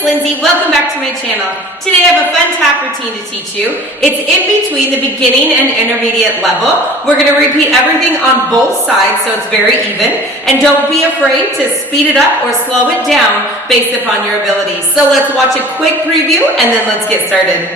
Miss Lindsay. Welcome back to my channel. Today I have a fun tap routine to teach you. It's in between the beginning and intermediate level. We're going to repeat everything on both sides so it's very even. And don't be afraid to speed it up or slow it down based upon your abilities. So let's watch a quick preview and then let's get started.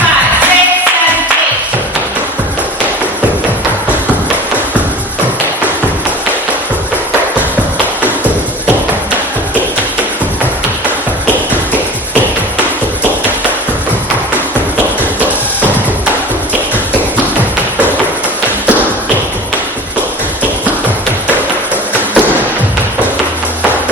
5, 6, 7, 8.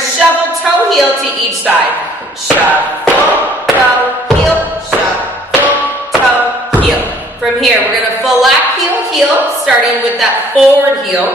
Shuffle toe heel to each side. Shuffle, toe, heel, shuffle, toe, heel. From here, we're going to flap, heel, heel, starting with that forward heel.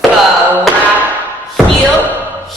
Flap, heel,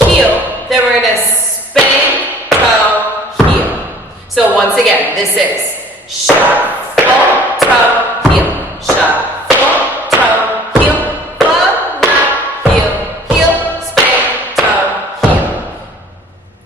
heel. Then we're going to spin, toe, heel. So once again, this is shuffle, toe, heel, shuffle.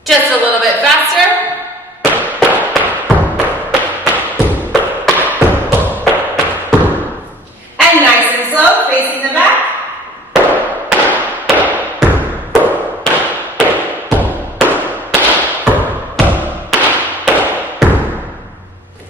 Just a little bit faster. And nice and slow, facing the back.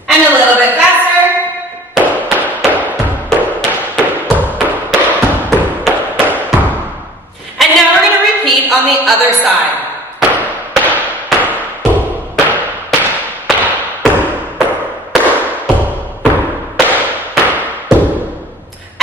And a little bit faster. And now we're going to repeat on the other side.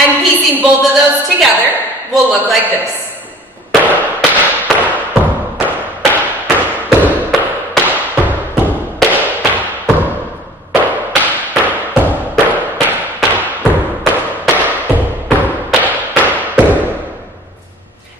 And piecing both of those together will look like this.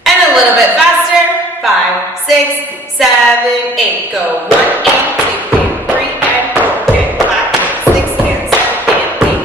And a little bit faster. 5, 6, 7, 8. Go 1 and 2 and 3 and 4 and 5 and 6 and 7 and 8.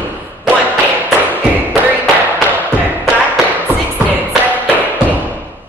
1 and 2 and 3 and 4 and 5 and 6 and 7 and 8.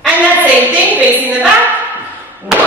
And that same thing facing the back. 1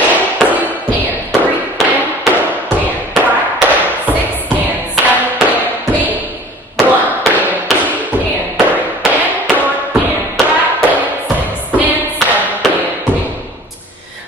and 2 and 3 and 4 and 5 and 6 and 7 and 8. 1 and 2 and 3 and 4 and 5 and 6 and 7 and 8.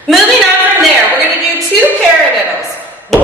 Moving on from there, we're going to do 2 paradiddles. 1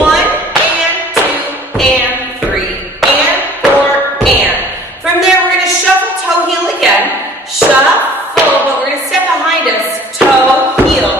and 2 and 3 and 4 and. From there, we're going to shuffle toe heel again. Shuffle, but we're going to step behind us, toe heel.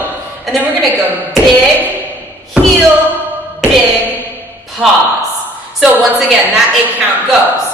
And then we're going to go dig, heel, dig, pause. So once again, that 8 count goes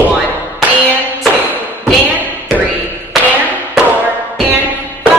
1 and 2 and 3 and 4 and 5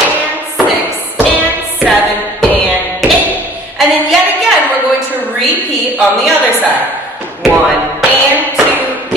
and 6 and 7 and 8. And then yet again, we're going to repeat on the other side. 1 and 2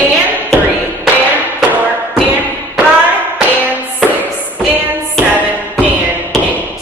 and 3 and 4 and 5 and 6 and 7 and 8.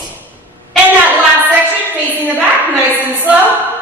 And that last section, facing the back, nice and slow.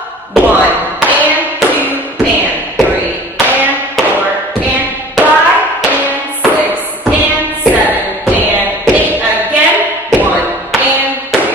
1 and 2 and 3 and 4 and 5 and 6 and 7 and 8. Again, 1 and 2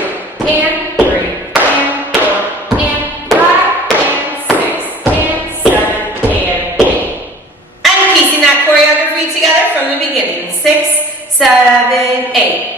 and 3 and 4 and 5 and 6 and 7 and 8. And piecing that choreography together from the beginning. 6, 7, 8.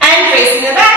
And facing the back.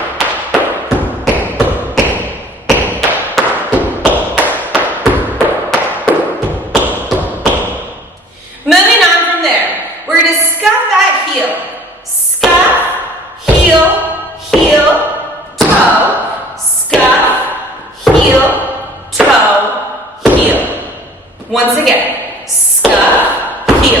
Once again, scuff, heel,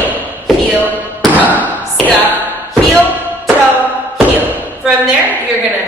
heel, toe, scuff, heel, toe, heel. From there, you're gonna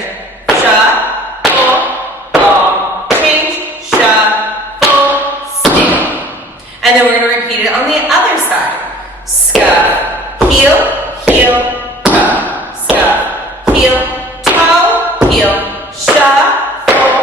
shuffle, ball, change, shuffle, stand. And then we're gonna repeat it on the other side. Scuff, heel, heel, toe, scuff, heel, toe, heel, shuffle,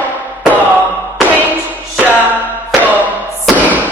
ball, change, shuffle, stand.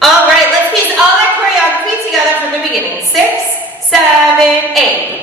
All right, let's piece all that choreography together from the beginning. 6, 7, 8.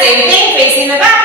Same thing, facing the back.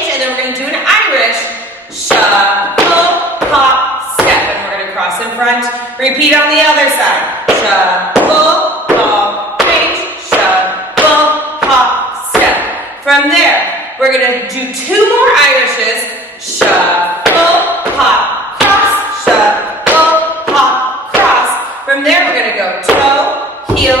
Repeat on the other side. Shuffle, ball, change, shuffle, hop, step. From there, we're going to do 2 more Irishes. Shuffle, hop, cross, shuffle, hop, cross. From there, we're going to go toe, heel,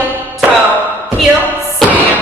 stamp,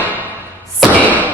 stamp.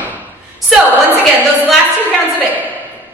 So, once again, those last 2 counts of 8.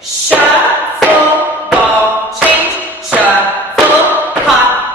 Shuffle, ball, change, shuffle, hop,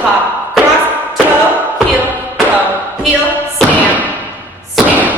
hop, cross, toe, heel, stamp, stamp.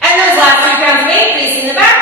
And those last 2 counts of 8 facing the back.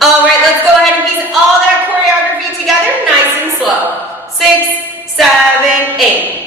All right, let's go ahead and piece all that choreography together nice and slow. 6, 7, 8.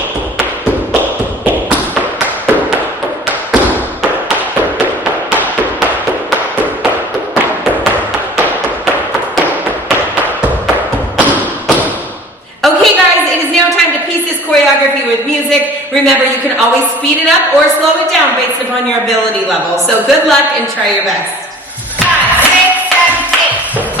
music. Remember, you can always speed it up or slow it down based upon your ability level. So good luck and try your best. 5, 6, 7, 8.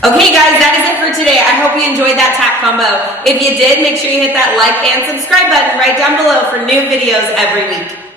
Okay guys, that is it for today. I hope you enjoyed that tap combo. If you did, make sure you hit that like and subscribe button right down below for new videos every week.